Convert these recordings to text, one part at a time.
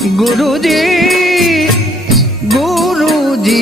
ગુરુજી ગુરુજી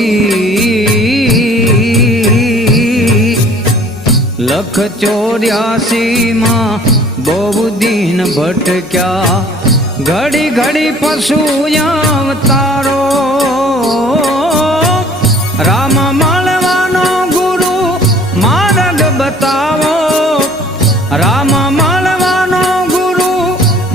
લખ 84 માં બહુ દિન ભટક્યા ઘડી ઘડી પશુ અવતારો